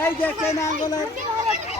এই দেখছেন আঙ্গুলের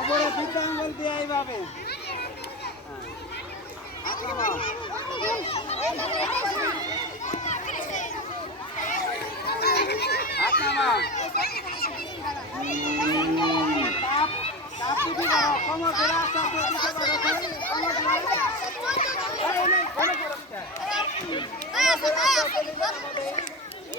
উপরে দুটো আঙ্গুল দিয়ে এইভাবে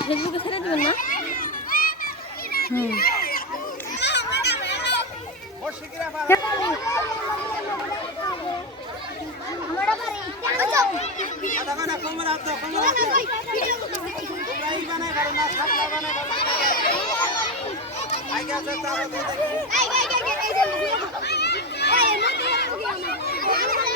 ফেসবুকে ছেড়ে দেবেন না?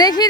দেখি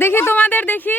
দেখি তোমাদের দেখি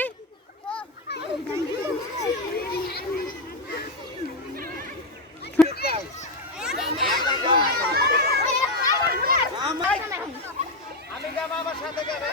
আমি যাব আমার সাথে যাবে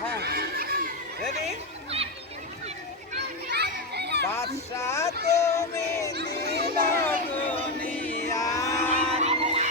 হ্যাঁ রেডি বাদশা তুমি দিলা দুনিয়া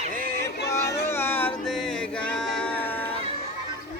হে পরওয়ার দেগার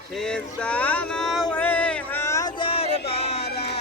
সে জানাও হে হাজার বারা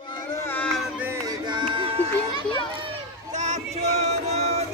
পরওয়ার দেগার চাচুর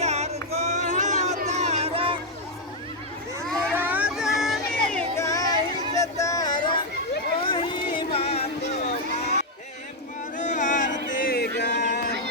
যার গোহাতারা দিনরাজানি গাইছে তারা মহিমা তোমার হে পরওয়ার দেগার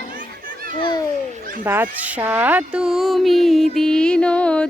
বাদশা তুমি দিন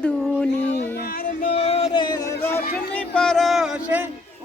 দুনিয়ার নূরের রোশনি পরশে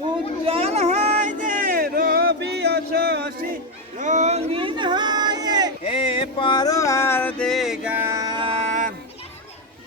উজ্জ্বল হয় যে রবি ও শশী রঙিন হয় হে পরওয়ার দেগার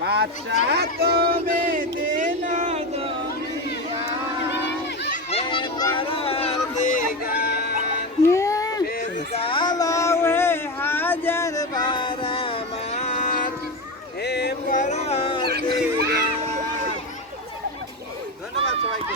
বাদশা তুমি দিন